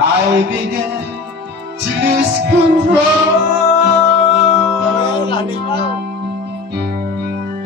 I began to lose control.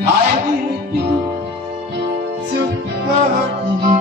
I didn't mean to hurt you.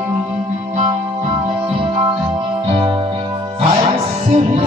I'm sorry.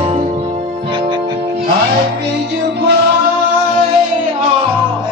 I made you cry. Oh,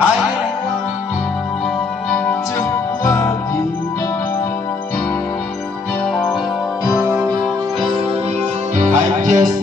I didn't want to hurt you. I just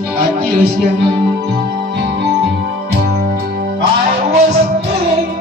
young. I was getting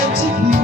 into you.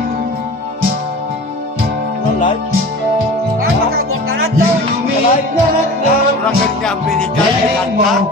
You made that love anymore.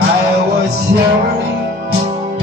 I was shivering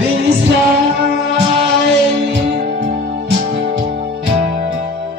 inside.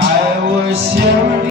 I was shivering.